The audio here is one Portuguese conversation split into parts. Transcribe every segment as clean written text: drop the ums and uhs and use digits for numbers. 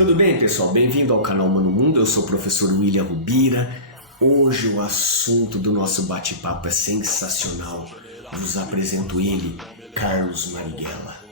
Tudo bem, pessoal? Bem-vindo ao canal Mano Mundo. Eu sou o professor William Rubira. Hoje o assunto do nosso bate-papo é sensacional. Vos apresento ele, Carlos Marighella.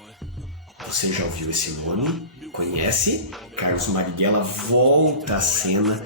Você já ouviu esse nome? Conhece? Carlos Marighella volta à cena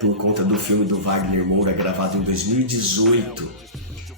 por conta do filme do Wagner Moura, gravado em 2018.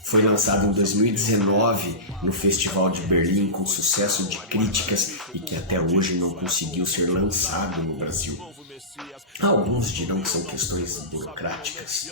Foi lançado em 2019 no Festival de Berlim com sucesso de críticas e que até hoje não conseguiu ser lançado no Brasil. Alguns dirão que são questões burocráticas,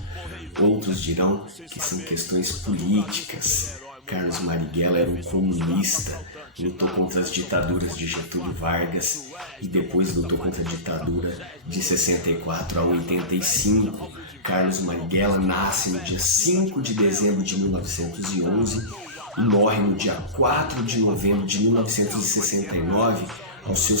outros dirão que são questões políticas. Carlos Marighella era um comunista, lutou contra as ditaduras de Getúlio Vargas e depois lutou contra a ditadura de 64 a 85. Carlos Marighella nasce no dia 5 de dezembro de 1911 e morre no dia 4 de novembro de 1969, aos seus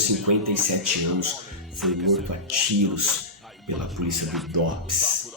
57 anos. Foi morto a tiros pela polícia do DOPS.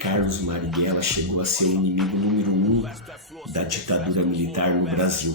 Carlos Marighella chegou a ser o inimigo número 1 da ditadura militar no Brasil.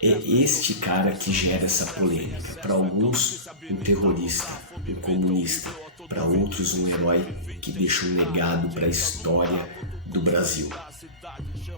É este cara que gera essa polêmica. Para alguns, um terrorista, um comunista. Para outros, um herói que deixa um legado para a história do Brasil.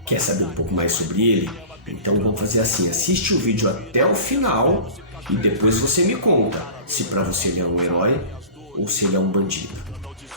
Quer saber um pouco mais sobre ele? Então vamos fazer assim, assiste o vídeo até o final e depois você me conta se para você ele é um herói ou se ele é um bandido.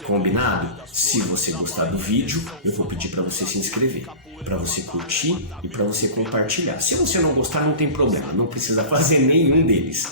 Combinado? Se você gostar do vídeo, eu vou pedir para você se inscrever, para você curtir e para você compartilhar. Se você não gostar, não tem problema, não precisa fazer nenhum deles.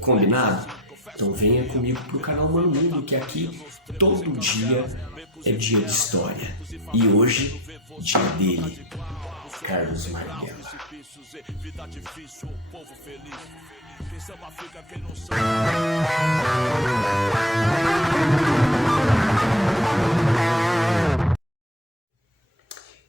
Combinado? Então venha comigo pro canal Mano Mundo, que aqui todo dia é dia de história. E hoje, dia dele, Carlos Marighella.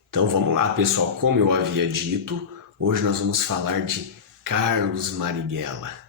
Então vamos lá, pessoal. Como eu havia dito, hoje nós vamos falar de Carlos Marighella.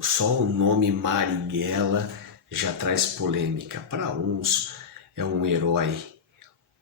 Só o nome Marighella já traz polêmica. Para uns é um herói,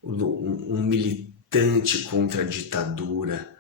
um militante contra a ditadura,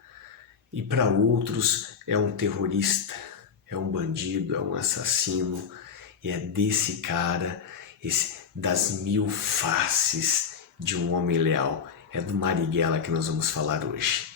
e para outros é um terrorista, é um bandido, é um assassino. E é desse cara, das mil faces de um homem leal. É do Marighella que nós vamos falar hoje.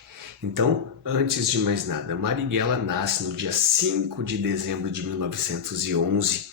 Então, antes de mais nada, Marighella nasce no dia 5 de dezembro de 1911,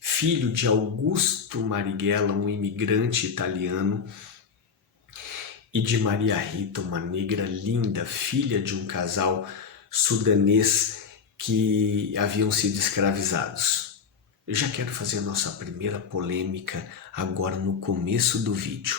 filho de Augusto Marighella, um imigrante italiano, e de Maria Rita, uma negra linda, filha de um casal sudanês que haviam sido escravizados. Eu já quero fazer a nossa primeira polêmica agora no começo do vídeo.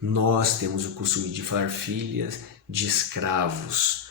Nós temos o costume de falar filhas de escravos,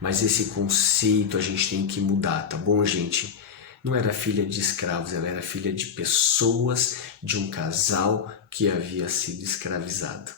mas esse conceito a gente tem que mudar, tá bom, gente? Não era filha de escravos, ela era filha de pessoas, de um casal que havia sido escravizado.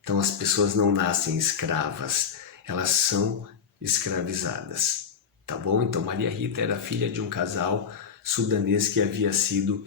Então as pessoas não nascem escravas, elas são escravizadas, tá bom? Então Maria Rita era filha de um casal sudanês que havia sido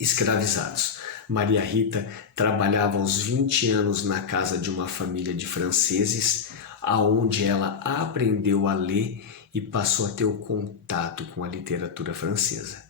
escravizados. Maria Rita trabalhava aos 20 anos na casa de uma família de franceses, aonde ela aprendeu a ler e passou a ter o contato com a literatura francesa.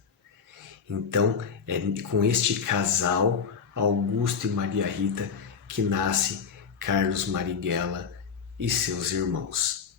Então, é com este casal, Augusto e Maria Rita, que nasce Carlos Marighella e seus irmãos.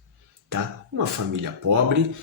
Tá? Uma família pobre.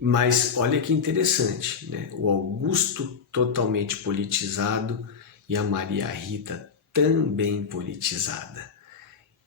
Mas olha que interessante, né? O Augusto totalmente politizado e a Maria Rita também politizada.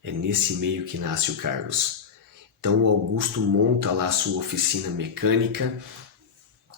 É nesse meio que nasce o Carlos. Então o Augusto monta lá a sua oficina mecânica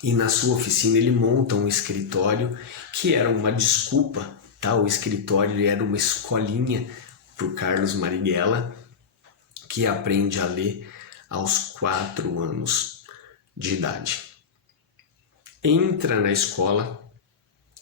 e na sua oficina ele monta um escritório que era uma desculpa, tá? O escritório era uma escolinha para o Carlos Marighella, que aprende a ler aos 4 anos de idade. Entra na escola,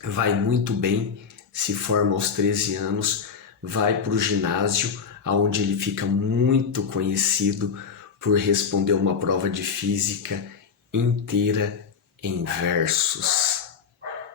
vai muito bem, se forma aos 13 anos, vai para o ginásio, onde ele fica muito conhecido por responder uma prova de física inteira em versos.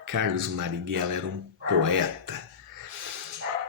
Carlos Marighella era um poeta.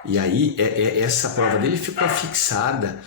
E aí essa prova dele ficou fixada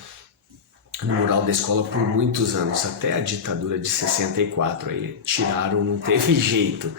no mural da escola por muitos anos, até a ditadura de 64, aí tiraram, não teve jeito.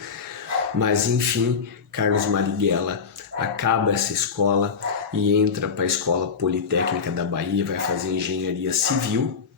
Mas enfim, Carlos Marighella acaba essa escola e entra para a Escola Politécnica da Bahia, vai fazer engenharia civil,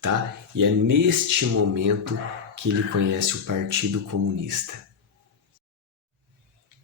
tá? E é neste momento que ele conhece o Partido Comunista.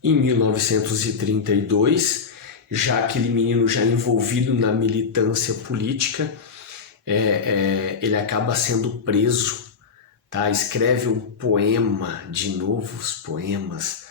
Em 1932, já aquele menino já envolvido na militância política, ele acaba sendo preso, tá? Escreve um poema, de novo os poemas,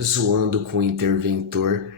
zoando com o interventor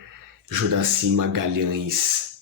Juracy Magalhães,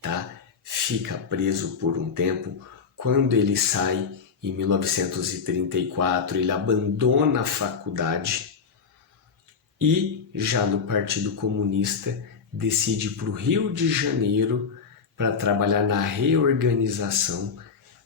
tá? Fica preso por um tempo. Quando ele sai, em 1934, ele abandona a faculdade e, já no Partido Comunista, decide ir para o Rio de Janeiro para trabalhar na reorganização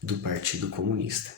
do Partido Comunista,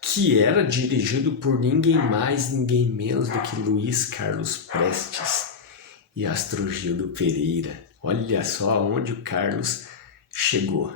que era dirigido por ninguém mais, ninguém menos do que Luiz Carlos Prestes e Astrogildo Pereira. Olha só onde o Carlos chegou.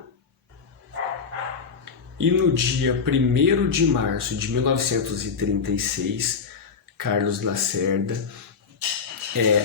E no dia 1º de março de 1936, Carlos Lacerda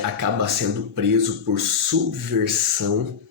acaba sendo preso por subversão,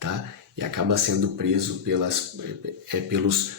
tá? E acaba sendo preso pelos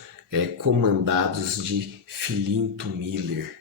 comandados de Filinto Miller,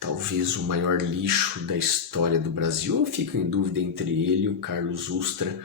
talvez o maior lixo da história do Brasil. Eu fico em dúvida entre ele e o Carlos Ustra,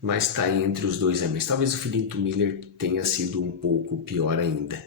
mas está entre os dois amigos. Talvez o Filinto Miller tenha sido um pouco pior ainda.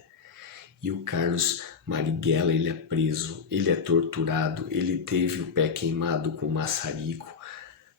E o Carlos Marighella, ele é preso, ele é torturado, ele teve o pé queimado com maçarico,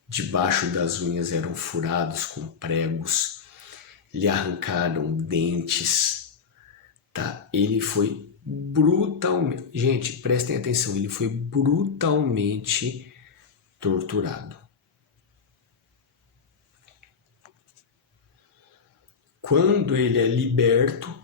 debaixo das unhas eram furados com pregos, lhe arrancaram dentes, tá? Ele foi brutalmente, gente, prestem atenção, ele foi brutalmente torturado. Quando ele é liberto,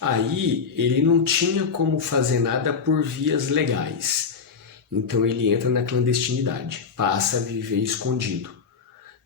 aí ele não tinha como fazer nada por vias legais. Então ele entra na clandestinidade, passa a viver escondido,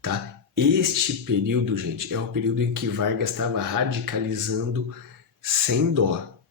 tá? Este período, gente, é o período em que Vargas estava radicalizando sem dó,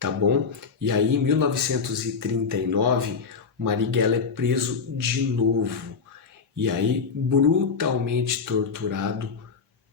tá bom? E aí em 1939, Marighella é preso de novo. E aí brutalmente torturado,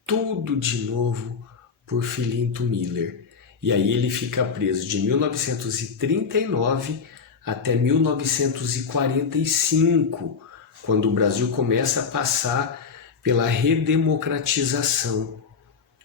tudo de novo por Filinto Miller. E aí ele fica preso de 1939 até 1945, quando o Brasil começa a passar pela redemocratização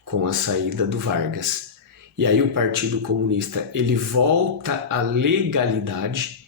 com a saída do Vargas. E aí o Partido Comunista ele volta à legalidade.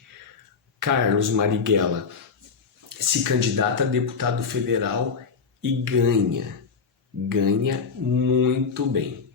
Carlos Marighella se candidata a deputado federal e ganha muito bem.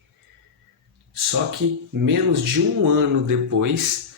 Só que menos de um ano depois,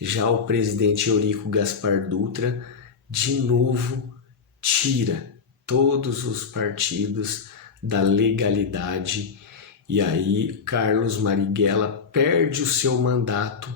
já o presidente Eurico Gaspar Dutra de novo tira todos os partidos da legalidade e aí Carlos Marighella perde o seu mandato,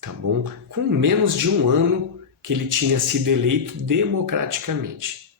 tá bom? Com menos de um ano que ele tinha sido eleito democraticamente.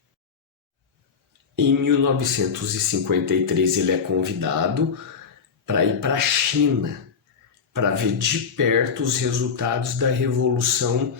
Em 1953 ele é convidado para ir para a China, para ver de perto os resultados da Revolução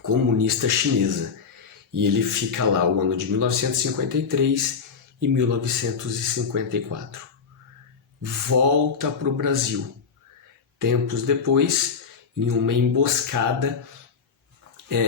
Comunista Chinesa. E ele fica lá o ano de 1953 e 1954. Volta para o Brasil. Tempos depois, em uma emboscada,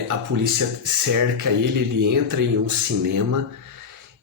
a polícia cerca ele, ele entra em um cinema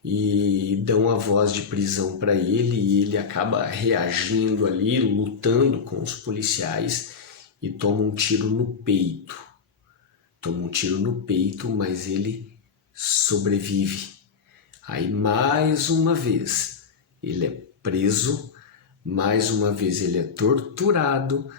e dão a voz de prisão para ele e ele acaba reagindo ali, lutando com os policiais e toma um tiro no peito. Toma um tiro no peito, mas ele sobrevive. Aí mais uma vez ele é preso, mais uma vez ele é torturado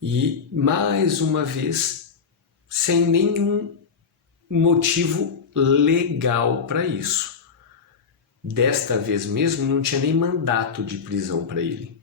e mais uma vez sem nenhum motivo legal para isso. Desta vez mesmo não tinha nem mandato de prisão para ele,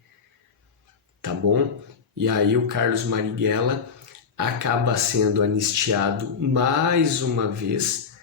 tá bom? E aí o Carlos Marighella acaba sendo anistiado mais uma vez,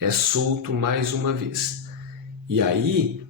é solto mais uma vez. E aí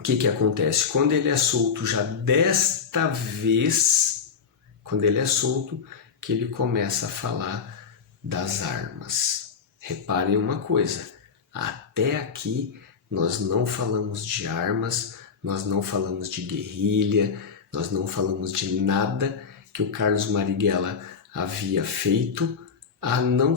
o que acontece? Quando ele é solto já desta vez, quando ele é solto, que ele começa a falar das armas. Reparem uma coisa, até aqui nós não falamos de armas, nós não falamos de guerrilha, nós não falamos de nada que o Carlos Marighella havia feito, a não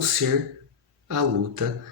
ser a luta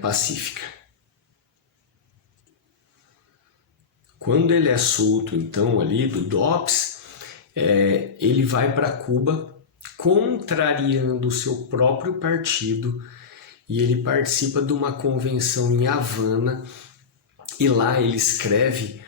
pacífica. Quando ele é solto, então, ali do DOPS, ele vai para Cuba, contrariando o seu próprio partido, e ele participa de uma convenção em Havana, e lá ele escreve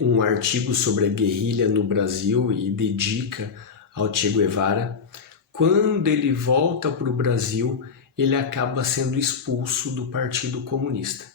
um artigo sobre a guerrilha no Brasil e dedica ao Che Guevara. Quando ele volta para o Brasil, ele acaba sendo expulso do Partido Comunista.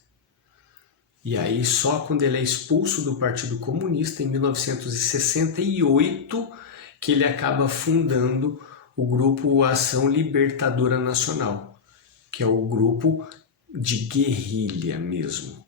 E aí, só quando ele é expulso do Partido Comunista, em 1968, que ele acaba fundando o grupo Ação Libertadora Nacional, que é o grupo de guerrilha mesmo.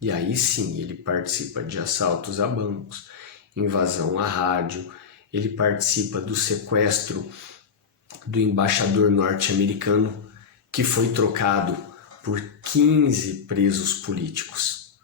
E aí sim, ele participa de assaltos a bancos, invasão à rádio, ele participa do sequestro do embaixador norte-americano, que foi trocado por 15 presos políticos.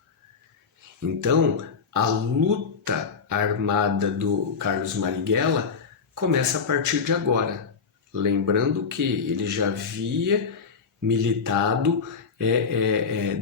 Então, a luta armada do Carlos Marighella começa a partir de agora. Lembrando que ele já havia militado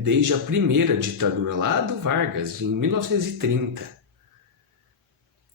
desde a primeira ditadura lá do Vargas, em 1930.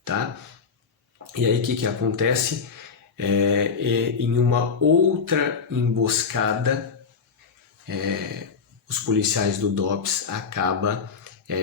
Tá? E aí o que acontece? Em uma outra emboscada, os policiais do DOPS acabam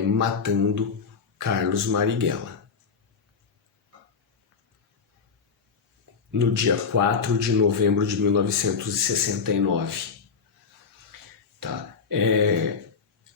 matando Carlos Marighella. No dia 4 de novembro de 1969. Tá?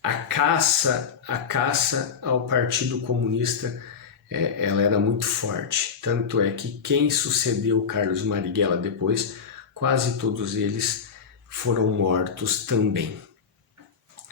A caça ao Partido Comunista ela era muito forte. Tanto é que quem sucedeu Carlos Marighella depois, quase todos eles foram mortos também.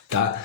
Tá?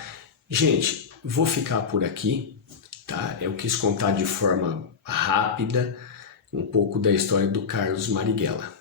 Gente, vou ficar por aqui, tá? Eu quis contar de forma rápida um pouco da história do Carlos Marighella,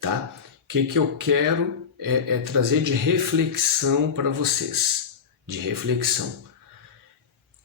tá? O que eu quero é trazer de reflexão para vocês, de reflexão.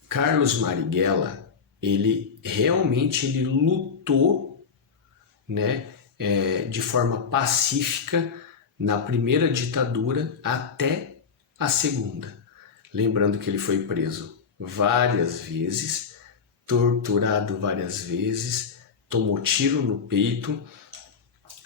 Carlos Marighella, ele realmente lutou, né, de forma pacífica na primeira ditadura até a segunda. Lembrando que ele foi preso várias vezes, torturado várias vezes, tomou tiro no peito,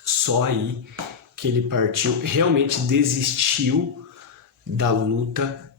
só aí que ele partiu, realmente desistiu da luta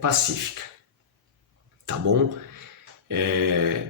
pacífica. Tá bom?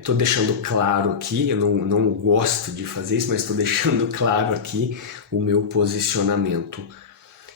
Tô deixando claro aqui, eu não gosto de fazer isso, mas estou deixando claro aqui o meu posicionamento.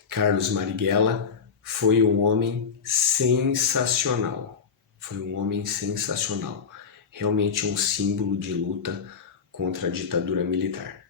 Carlos Marighella foi um homem sensacional, realmente um símbolo de luta contra a ditadura militar,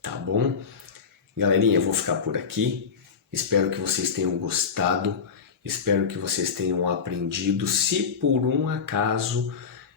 tá bom? Galerinha, eu vou ficar por aqui, espero que vocês tenham gostado, espero que vocês tenham aprendido. Se por um acaso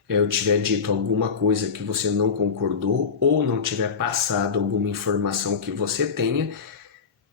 eu tiver dito alguma coisa que você não concordou ou não tiver passado alguma informação que você tenha,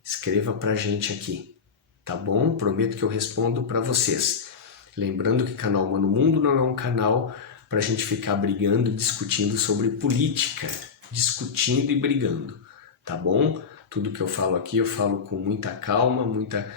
escreva pra gente aqui. Tá bom? Prometo que eu respondo para vocês. Lembrando que o canal Mano Mundo não é um canal para a gente ficar brigando, discutindo sobre política, discutindo e brigando, tá bom? Tudo que eu falo aqui eu falo com muita calma, muita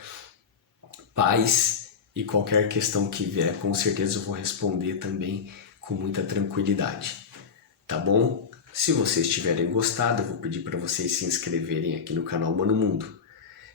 paz, e qualquer questão que vier, com certeza eu vou responder também com muita tranquilidade, tá bom? Se vocês tiverem gostado, eu vou pedir para vocês se inscreverem aqui no canal Mano Mundo.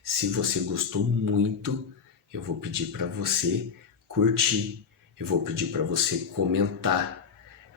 Se você gostou muito, eu vou pedir para você curtir, eu vou pedir para você comentar,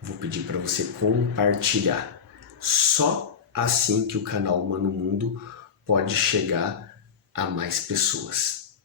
eu vou pedir para você compartilhar. Só assim que o canal Mano Mundo pode chegar a mais pessoas.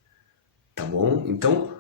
Tá bom? Então,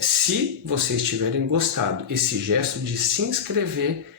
se vocês tiverem gostado, esse gesto de se inscrever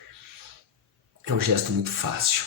é um gesto muito fácil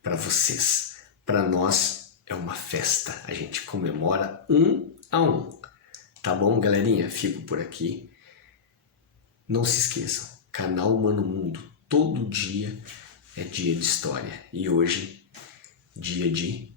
para vocês. Para nós, é uma festa, a gente comemora 1 a 1. Tá bom, galerinha? Fico por aqui. Não se esqueçam, canal Humano Mundo. Todo dia é dia de história. E hoje, dia de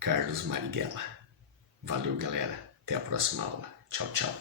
Carlos Marighella. Valeu, galera. Até a próxima aula. Tchau, tchau.